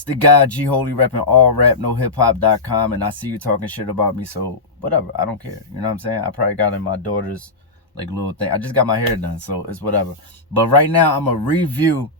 It's the guy G Holy repping all rap, no hip hop.com, and I see you talking shit about me, so whatever. I don't care. You know what I'm saying? I probably got in my daughter's like little thing. I just got my hair done, so it's whatever. But right now, I'm gonna review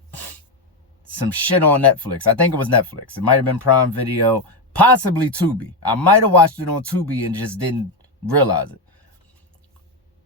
some shit on Netflix. I think it was Netflix. It might have been Prime Video, possibly Tubi. I might have watched it on Tubi and just didn't realize it.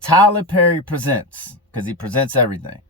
Tyler Perry presents, because he presents everything.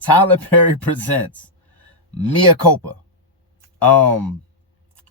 Tyler Perry presents Mea Culpa.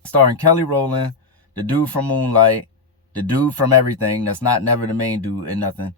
Starring Kelly Rowland, the dude from Moonlight, the dude from everything that's not never the main dude in nothing,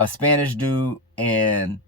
a Spanish dude, and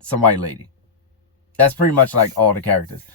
some white lady. That's pretty much like all the characters.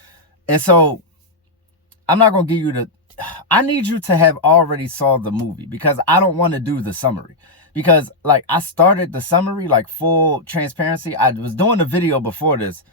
And so I'm not gonna give you the, I need you to have already saw the movie, because I don't want to do the summary, because like I started the summary, like full transparency, I was doing a video before this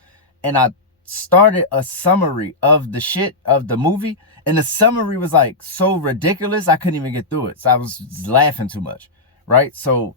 and I started a summary of the shit of the movie, and the summary was like so ridiculous I couldn't even get through it, so I was laughing too much, right? So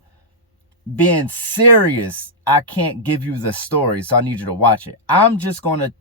being serious, I can't give you the story, so I need you to watch it. I'm just gonna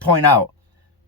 point out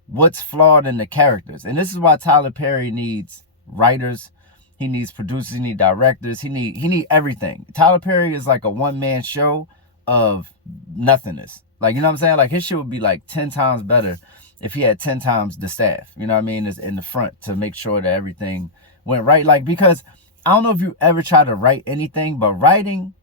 what's flawed in the characters, and this is why Tyler Perry needs writers, he needs producers, he needs directors, he need everything. Tyler Perry is like a one-man show of nothingness. Like, you know what I'm saying? Like, his shit would be like 10 times better if he had 10 times the staff, you know what I mean, is in the front to make sure that everything went right. Like, because I don't know if you ever try to write anything, but writing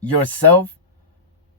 yourself,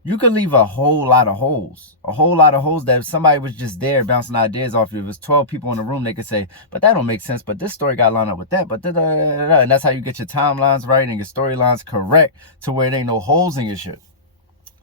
you could leave a whole lot of holes. A whole lot of holes that if somebody was just there bouncing ideas off you, if there's 12 people in the room, they could say, but that don't make sense, but this story got lined up with that, but da-da-da-da-da. And that's how you get your timelines right and your storylines correct to where there ain't no holes in your shit.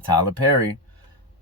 Tyler Perry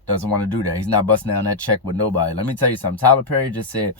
doesn't want to do that. He's not busting down that check with nobody. Let me tell you something. Tyler Perry just said,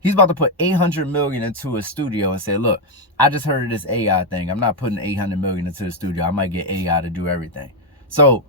he's about to put $800 million into a studio and say, look, I just heard of this AI thing. I'm not putting $800 million into the studio. I might get AI to do everything. So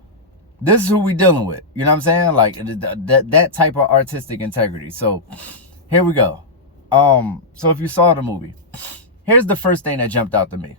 this is who we dealing with. You know what I'm saying? Like that type of artistic integrity. So here we go. So if you saw the movie, here's the first thing that jumped out to me.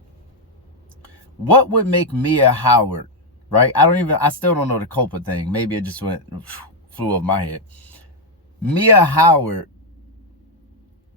What would make Mia Howard, right? I still don't know the Culpa thing. Maybe it just flew over my head. Mia Howard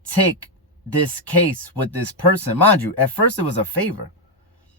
take this case with this person. Mind you, at first it was a favor.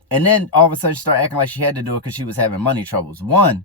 And then all of a sudden she started acting like she had to do it because she was having money troubles. One,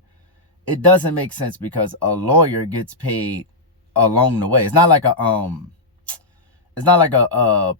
it doesn't make sense because a lawyer gets paid along the way. It's not like a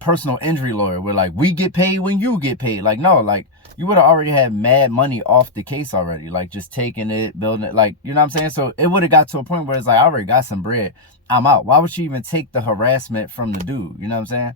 personal injury lawyer where like we get paid when you get paid. Like, no, like you would have already had mad money off the case already, like just taking it, building it, like, you know what I'm saying? So it would have got to a point where it's like, I already got some bread, I'm out. Why would she even take the harassment from the dude? You know what I'm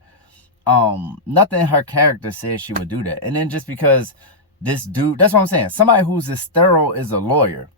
saying? Nothing in her character says she would do that. And then just because this dude, that's what I'm saying, somebody who's as thorough as a lawyer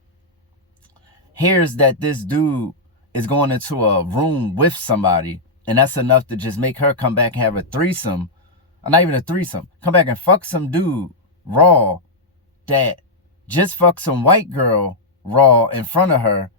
hears that this dude is going into a room with somebody, and that's enough to just make her come back and have a threesome, or not even a threesome, come back and fuck some dude raw that just fucked some white girl raw in front of her.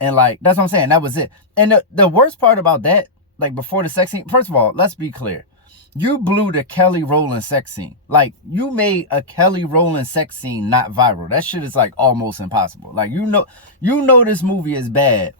And like, that's what I'm saying, that was it. And the worst part about that, like before the sex scene, first of all, let's be clear. You blew the Kelly Rowland sex scene. Like, you made a Kelly Rowland sex scene not viral. That shit is like almost impossible. Like, you know this movie is bad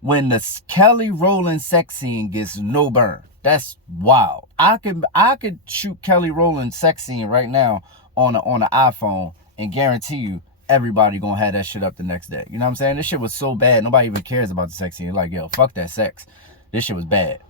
when the Kelly Rowland sex scene gets no burn. That's wild. I could shoot Kelly Rowland sex scene right now on an iPhone and guarantee you everybody gonna have that shit up the next day. You know what I'm saying? This shit was so bad, nobody even cares about the sex scene. Like, yo, fuck that sex. This shit was bad.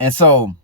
And so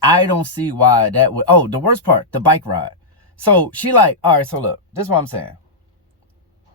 I don't see why that would, oh, the worst part, the bike ride. So she like, all right, so look, this is what I'm saying.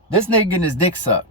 This nigga getting his dick sucked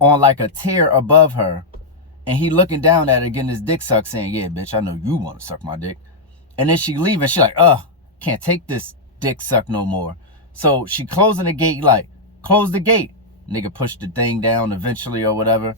on like a tier above her, and he looking down at her getting his dick sucked saying, yeah, bitch, I know you want to suck my dick. And then she leaving, she like, can't take this dick suck no more. So she closing the gate, like, close the gate. Nigga pushed the thing down eventually or whatever.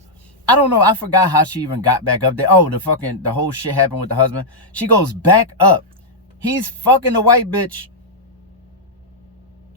I don't know, I forgot how she even got back up there. Oh, the whole shit happened with the husband. She goes back up. He's fucking the white bitch.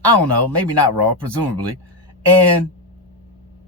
I don't know, maybe not raw, presumably. And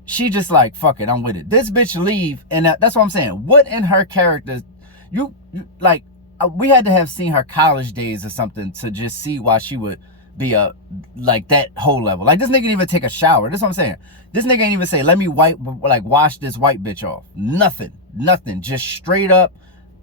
she just like, fuck it, I'm with it. This bitch leave, and that's what I'm saying. What in her character, you like, we had to have seen her college days or something to just see why she would be a, like, that whole level. Like, this nigga didn't even take a shower. That's what I'm saying. This nigga ain't even say, let me wash this white bitch off. Nothing. Just straight up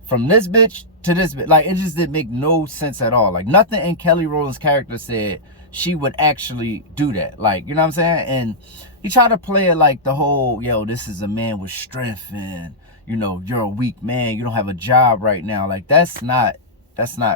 from this bitch to this bitch. Like, it just didn't make no sense at all. Like, nothing in Kelly Rowland's character said she would actually do that. Like, you know what I'm saying? And he tried to play it like the whole, yo, this is a man with strength, and, you know, you're a weak man, you don't have a job right now. Like, that's not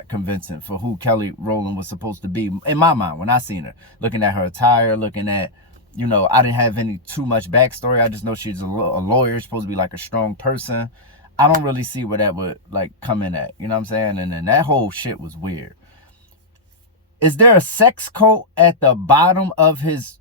convincing for who Kelly Rowland was supposed to be in my mind when I seen her. Looking at her attire, looking at, you know, I didn't have too much backstory. I just know she's a lawyer, supposed to be like a strong person. I don't really see where that would, like, come in at. You know what I'm saying? And then that whole shit was weird. Is there a sex coat at the bottom of his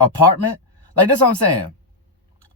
apartment? Like, that's what I'm saying.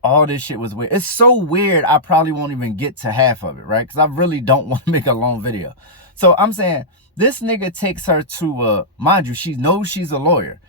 All this shit was weird. It's so weird, I probably won't even get to half of it, right? Because I really don't want to make a long video. So I'm saying, this nigga takes her to, mind you, she knows she's a lawyer.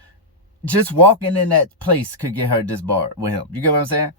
Just walking in that place could get her disbarred with him. You get what I'm saying?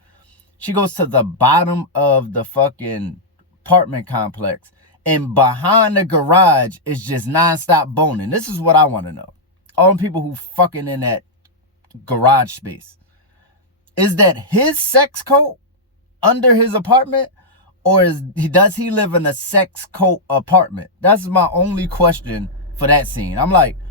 She goes to the bottom of the fucking apartment complex, and behind the garage is just nonstop boning. This is what I want to know. All the people who fucking in that garage space. Is that his sex coat under his apartment? Or does he live in a sex coat apartment? That's my only question for that scene. I'm like,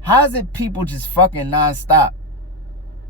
how is it people just fucking nonstop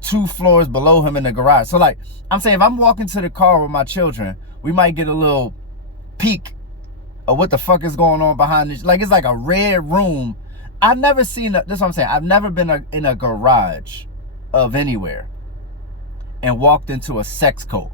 2 floors below him in the garage? So, like, I'm saying, if I'm walking to the car with my children, we might get a little peek of what the fuck is going on behind this. Like, it's like a red room. I've never seen, that's what I'm saying, I've never been in a garage of anywhere and walked into a sex coat.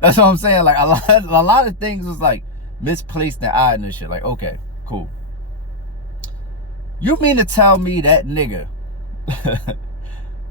That's what I'm saying. Like, a lot of things was like misplaced and odd and shit. Like, okay, cool. You mean to tell me that nigga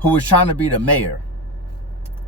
who was trying to be the mayor,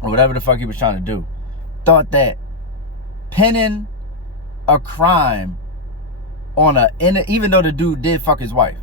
or whatever the fuck he was trying to do, thought that pinning a crime on even though the dude did fuck his wife.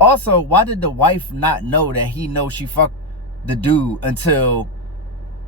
Also, why did the wife not know that he knows she fucked the dude until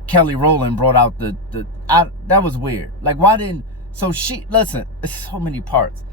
Kelly Rowland brought out that was weird. Like, why didn't, so she, listen, it's so many parts.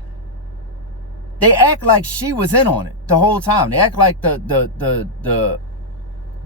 They act like she was in on it the whole time. They act like the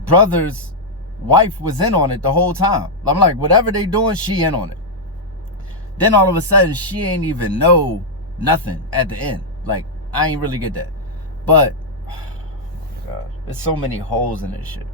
brother's wife was in on it the whole time. I'm like, whatever they doing, she in on it. Then all of a sudden, she ain't even know nothing at the end. Like, I ain't really get that. But, oh my gosh, there's so many holes in this shit.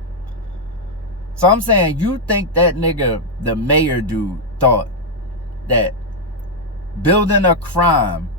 So I'm saying, you think that nigga, the mayor dude, thought that building a crime,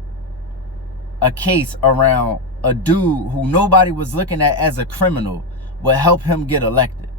a case around a dude who nobody was looking at as a criminal would help him get elected?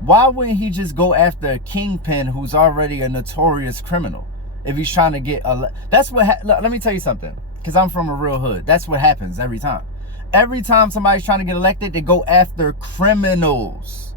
Why wouldn't he just go after a kingpin who's already a notorious criminal if he's trying to get that's what let me tell you something, because I'm from a real hood. That's what happens every time. Every time somebody's trying to get elected, they go after criminals,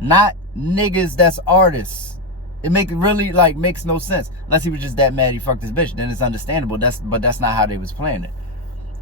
not niggas that's artists. It makes no sense. Unless he was just that mad he fucked his bitch, then it's understandable. But that's not how they was playing it.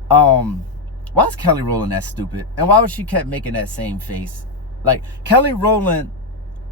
Why is Kelly Rowland that stupid? And why would she kept making that same face? Like, Kelly Rowland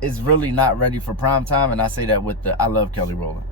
is really not ready for prime time, and I say that I love Kelly Rowland.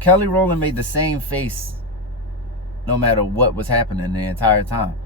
Kelly Rowland made the same face no matter what was happening the entire time.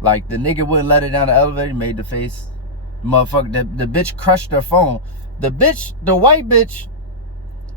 Like, the nigga wouldn't let her down the elevator, made the face. Motherfucker, the bitch crushed her phone. The white bitch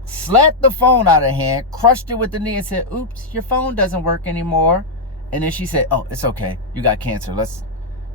slapped the phone out of her hand, crushed it with the knee and said, oops, your phone doesn't work anymore. And then she said, oh, it's okay. You got cancer. Let's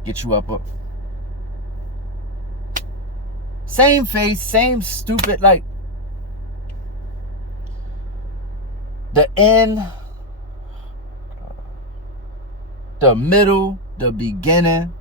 get you up. Same face, same stupid, like, the end, the middle, the beginning.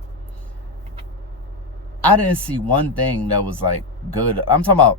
I didn't see one thing that was like good. I'm talking about,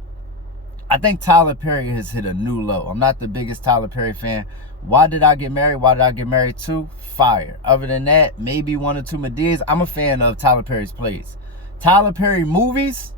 I think Tyler Perry has hit a new low. I'm not the biggest Tyler Perry fan. Why Did I Get Married? Why Did I Get Married to? Fire. Other than that, maybe 1 or 2 Medeas. I'm a fan of Tyler Perry's plays. Tyler Perry movies,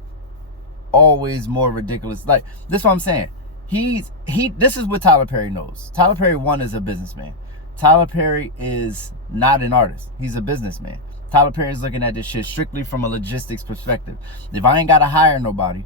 always more ridiculous. Like, this is what I'm saying. This is what Tyler Perry knows. Tyler Perry, one, is a businessman. Tyler Perry is not an artist. He's a businessman. Tyler Perry is looking at this shit strictly from a logistics perspective. If I ain't got to hire nobody,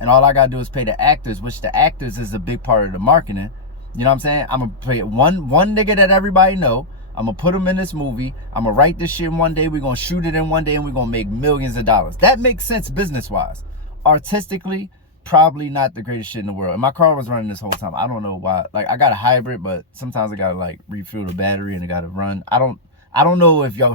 and all I got to do is pay the actors, which the actors is a big part of the marketing, you know what I'm saying? I'm going to pay one nigga that everybody know. I'm going to put them in this movie. I'm going to write this shit in one day. We're going to shoot it in one day, and we're going to make millions of dollars. That makes sense business-wise. Artistically, probably not the greatest shit in the world. And my car was running this whole time. I don't know why. Like, I got a hybrid, but sometimes I got to, like, refuel the battery, and it got to run. I don't know if y'all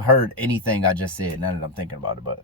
heard anything I just said now that I'm thinking about it, but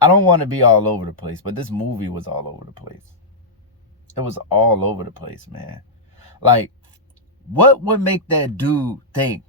I don't want to be all over the place, but this movie was all over the place. It was all over the place, man. Like, what would make that dude think,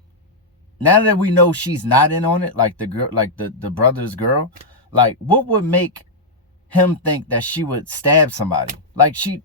now that we know she's not in on it, like the girl, like the brother's girl, like, what would make him think that she would stab somebody? Like, she...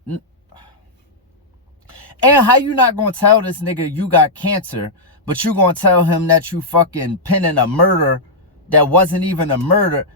And how you not gonna tell this nigga you got cancer, but you gonna tell him that you fucking pinning a murder that wasn't even a murder?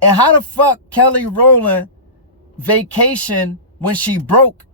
And how the fuck Kelly Rowland vacation when she broke,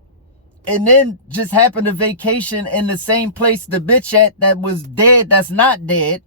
and then just happened to vacation in the same place the bitch at that was dead that's not dead?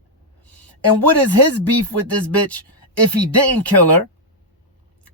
And what is his beef with this bitch if he didn't kill her?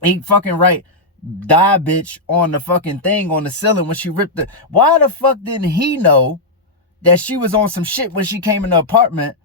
He fucking right, die bitch on the fucking thing on the ceiling when she ripped the... Why the fuck didn't he know that she was on some shit when she came in the apartment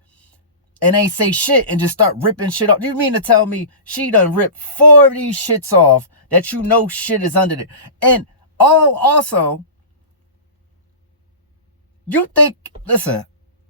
and ain't say shit and just start ripping shit off? You mean to tell me she done ripped 4 of these shits off that you know shit is under there? And also, you think, listen,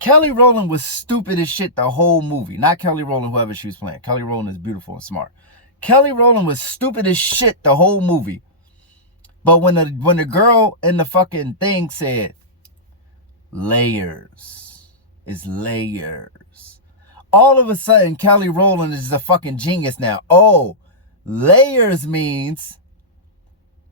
Kelly Rowland was stupid as shit the whole movie. Not Kelly Rowland, whoever she was playing. Kelly Rowland is beautiful and smart. Kelly Rowland was stupid as shit the whole movie. But when the girl in the fucking thing said, layers, it's layers, all of a sudden Kelly Rowland is a fucking genius now. Oh, layers means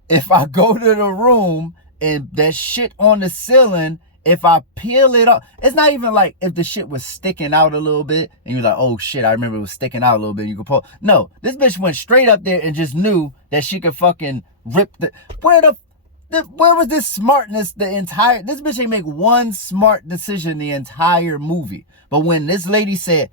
if I go to the room and that shit on the ceiling, if I peel it up, it's not even like if the shit was sticking out a little bit and you're like, oh shit, I remember it was sticking out a little bit and you could pull. No, this bitch went straight up there and just knew that she could fucking rip the... Where was this smartness the entire... This bitch ain't make one smart decision the entire movie. But when this lady said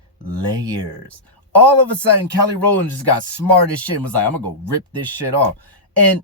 layers, all of a sudden Kelly Rowland just got smart as shit and was like, I'm gonna go rip this shit off. And...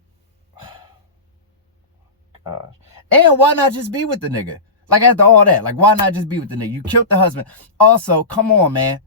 gosh. And why not just be with the nigga? Like, after all that, like, why not just be with the nigga? You killed the husband. Also, come on, man.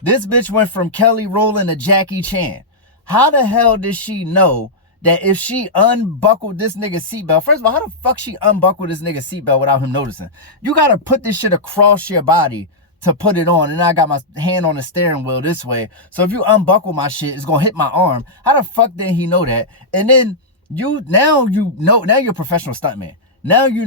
This bitch went from Kelly Rowland to Jackie Chan. How the hell did she know that if she unbuckled this nigga's seatbelt... First of all, how the fuck she unbuckled this nigga's seatbelt without him noticing? You gotta put this shit across your body to put it on. And I got my hand on the steering wheel this way. So if you unbuckle my shit, it's gonna hit my arm. How the fuck did he know that? And then... now you're a professional stuntman. Now you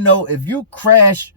know if you crash,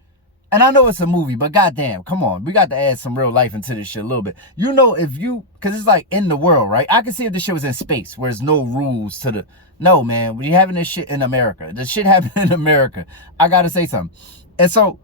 and I know it's a movie, but goddamn, come on, we got to add some real life into this shit a little bit. You know if you, because it's like in the world, right? I can see if this shit was in space, where there's no rules to the... No, man, when you're having this shit in America, this shit happened in America, I gotta say something. And so,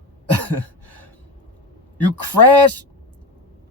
you crash,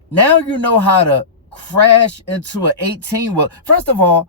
now you know how to crash into an 18-wheel. First of all,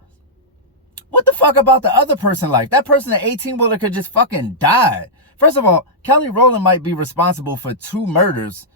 what the fuck about the other person life? That person, an 18-wheeler, could just fucking die. First of all, Kelly Rowland might be responsible for 2 murders.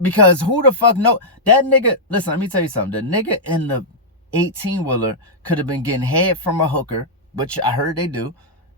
Because who the fuck know? That nigga, listen, let me tell you something. The nigga in the 18-wheeler could have been getting head from a hooker, which I heard they do.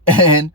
And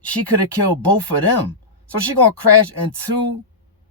she could have killed both of them. So she gonna crash into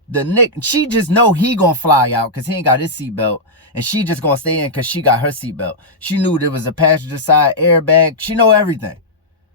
the Nick. She just know he gonna fly out because he ain't got his seatbelt. And she just gonna stay in because she got her seatbelt. She knew there was a passenger side airbag. She know everything.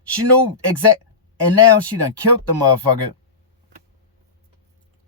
She knew exact. And now she done killed the motherfucker.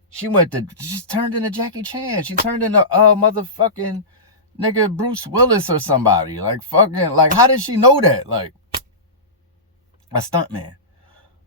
She turned into Jackie Chan. She turned into motherfucking nigga Bruce Willis or somebody. Like fucking, like how did she know that? Like a stuntman.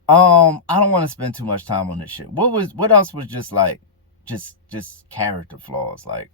I don't want to spend too much time on this shit. What else was just like just character flaws? Like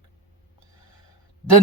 the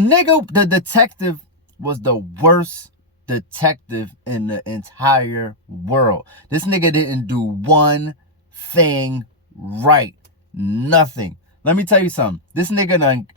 detective was the worst detective in the entire world. This nigga didn't do one thing right. Nothing. Let me tell you something. This nigga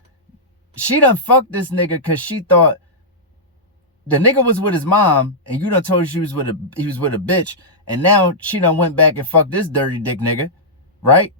she done fucked this nigga because she thought the nigga was with his mom and you done told her he was with a bitch, and now she done went back and fucked this dirty dick nigga, right?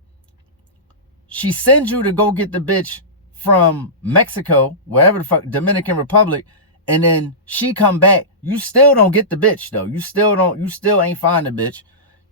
She sends you to go get the bitch from Mexico, wherever the fuck, Dominican Republic, and then she come back. You still don't get the bitch though. You still ain't find the bitch.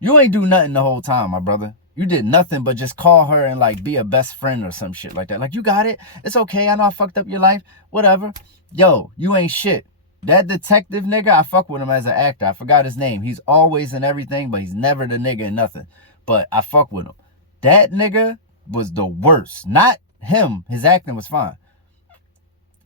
You ain't do nothing the whole time, my brother. You did nothing but just call her and like be a best friend or some shit like that. Like, you got it. It's okay. I know I fucked up your life. Whatever. Yo, you ain't shit. That detective nigga, I fuck with him as an actor. I forgot his name. He's always in everything, but he's never the nigga in nothing. But I fuck with him. That nigga was the worst. Not him. His acting was fine.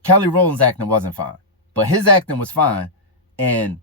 Kelly Rowland's acting wasn't fine. But his acting was fine. And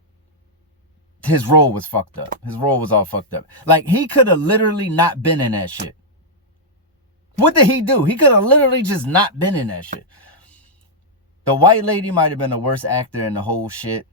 his role was fucked up. His role was all fucked up. Like, he could have literally not been in that shit. What did he do? He could have literally just not been in that shit. The white lady might have been the worst actor in the whole shit.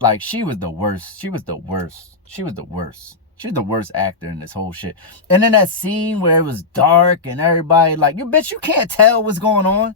Like, she was the worst. She was the worst. She was the worst. She was the worst actor in this whole shit. And then that scene where it was dark and everybody like, you bitch, you can't tell what's going on.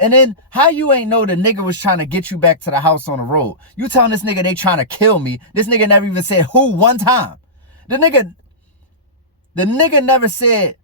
And then how you ain't know the nigga was trying to get you back to the house on the road? You telling this nigga they trying to kill me. This nigga never even said who one time. The nigga never said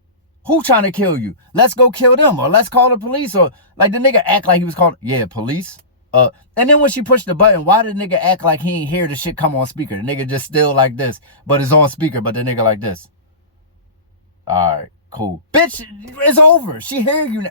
who trying to kill you. Let's go kill them, or let's call the police, or like the nigga act like he was calling, yeah, police. And then when she pushed the button, why did the nigga act like he ain't hear the shit come on speaker? The nigga just still like this, but it's on speaker, but the nigga like this. All right, cool. Bitch, it's over. She hear you now.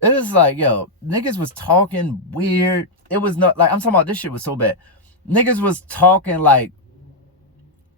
It was like, yo, niggas was talking weird. It was not like, I'm talking about this shit was so bad. Niggas was talking like,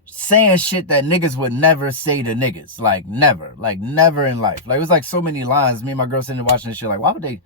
saying shit that niggas would never say to niggas. Like, never in life. Like, it was like so many lines. Me and my girl sitting there watching this shit like, why would they,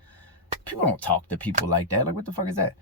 people don't talk to people like that. Like, what the fuck is that?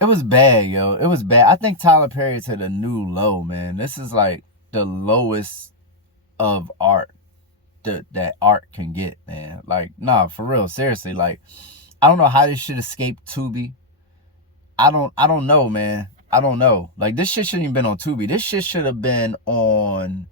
It was bad, yo. It was bad. I think Tyler Perry hit a new low, man. This is like the lowest of art that art can get, man. Like, nah, for real, seriously. Like, I don't know how this shit escaped Tubi. I don't know, man. I don't know. Like, this shit shouldn't even been on Tubi. This shit should have been on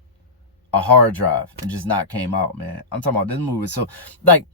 a hard drive and just not came out, man. I'm talking about this movie. So, like,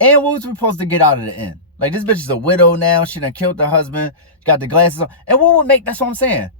and what was we supposed to get out of the end? Like, this bitch is a widow now. She done killed her husband. She got the glasses on. And what would make, that's what I'm saying.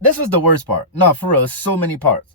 This was the worst part. No, for real, there's so many parts.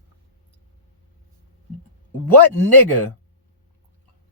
What nigga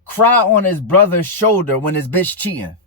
cry on his brother's shoulder when his bitch cheating?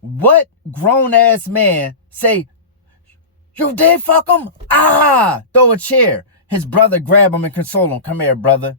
What grown-ass man say, you did fuck him? Ah! Throw a chair. His brother grab him and console him. Come here, brother.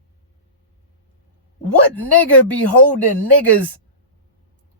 What nigga be holding niggas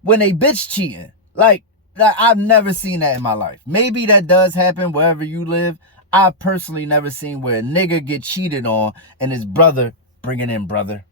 when they bitch cheating? Like, I've never seen that in my life. Maybe that does happen wherever you live. I personally never seen where a nigga get cheated on and his brother bring it in, brother.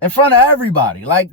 In front of everybody. Like,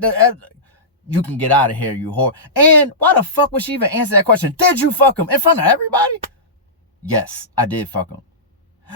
you can get out of here, you whore. And why the fuck would she even answer that question? Did you fuck him in front of everybody? Yes, I did fuck him.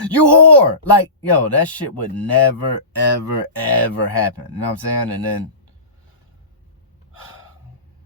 You whore. Like, yo, that shit would never, ever, ever happen. You know what I'm saying? And then,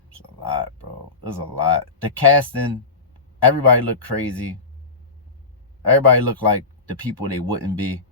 it's a lot, bro. There's a lot. The casting, everybody looked crazy. Everybody looked like the people they wouldn't be.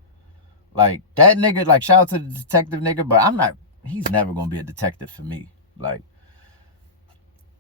Like, that nigga, like, shout out to the detective nigga, but he's never gonna be a detective for me. Like,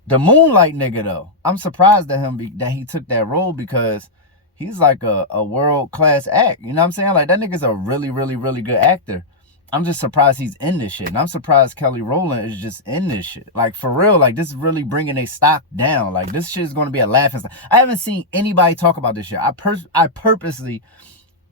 the Moonlight nigga, though, I'm surprised at him that he took that role, because he's like a world-class act. You know what I'm saying? Like, that nigga's a really, really, really good actor. I'm just surprised he's in this shit. And I'm surprised Kelly Rowland is just in this shit. Like, for real, like, this is really bringing their stock down. Like, this shit is going to be a laughing stock. I haven't seen anybody talk about this shit. I purposely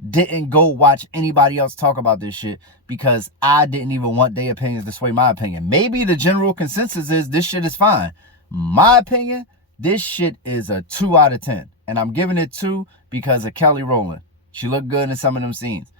didn't go watch anybody else talk about this shit because I didn't even want their opinions to sway my opinion. Maybe the general consensus is this shit is fine. My opinion, this shit is a 2 out of 10. And I'm giving it 2 because of Kelly Rowland. She looked good in some of them scenes.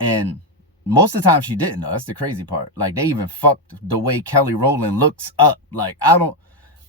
And most of the time she didn't, though. That's the crazy part. Like, they even fucked the way Kelly Rowland looks up. Like,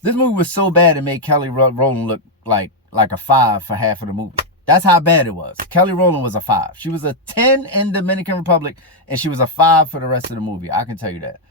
this movie was so bad it made Kelly Rowland look like a 5 for half of the movie. That's how bad it was. Kelly Rowland was a 5. She was a 10 in Dominican Republic, and she was a 5 for the rest of the movie. I can tell you that.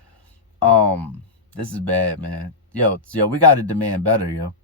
This is bad, man. Yo, we got to demand better, yo.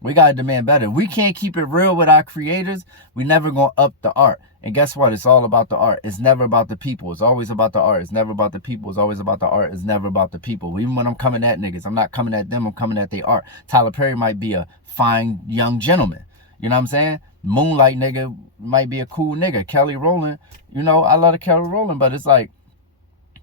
We got to demand better. We can't keep it real with our creators. We never going to up the art. And guess what? It's all about the art. It's never about the people. It's always about the art. It's never about the people. It's always about the art. It's never about the people. Even when I'm coming at niggas, I'm not coming at them. I'm coming at their art. Tyler Perry might be a fine young gentleman. You know what I'm saying? Moonlight nigga might be a cool nigga. Kelly Rowland, you know, I love the Kelly Rowland, but it's like,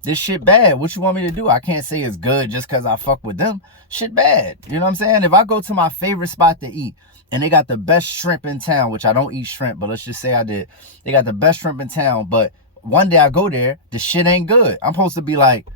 This shit bad. What you want me to do? I can't say it's good just because I fuck with them. Shit bad. You know what I'm saying? If I go to my favorite spot to eat and they got the best shrimp in town, which I don't eat shrimp, but let's just say I did. They got the best shrimp in town, but one day I go there, the shit ain't good. I'm supposed to be like,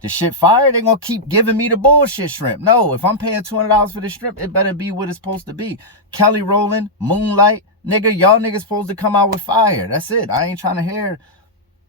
the shit fire? They gonna keep giving me the bullshit shrimp. No, if I'm paying $200 for the shrimp, it better be what it's supposed to be. Kelly Rowland, Moonlight, nigga, y'all niggas supposed to come out with fire. That's it. I ain't trying to hear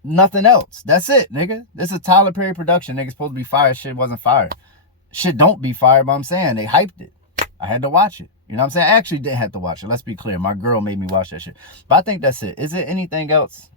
nothing else. That's it, nigga. This is a Tyler Perry production. Nigga supposed to be fire. Shit wasn't fire. Shit don't be fire, but I'm saying they hyped it. I had to watch it. You know what I'm saying? I actually didn't have to watch it. Let's be clear. My girl made me watch that shit. But I think that's it. Is it anything else?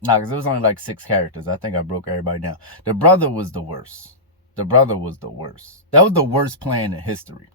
Nah, because it was only like 6 characters. I think I broke everybody down. The brother was the worst. The brother was the worst. That was the worst plan in history.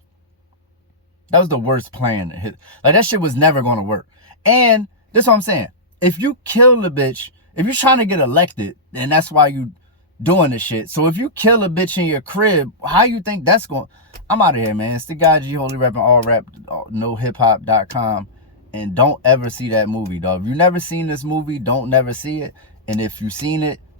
That was the worst plan. Like, that shit was never going to work. And this is what I'm saying. If you kill the bitch, if you're trying to get elected, and that's why you doing this shit. So if you kill a bitch in your crib, how you think that's going? I'm out of here, man. It's the guy G Holy Rapping All Rap, nohiphop.com. And don't ever see that movie, dog. If you never seen this movie, don't never see it. And if you seen it,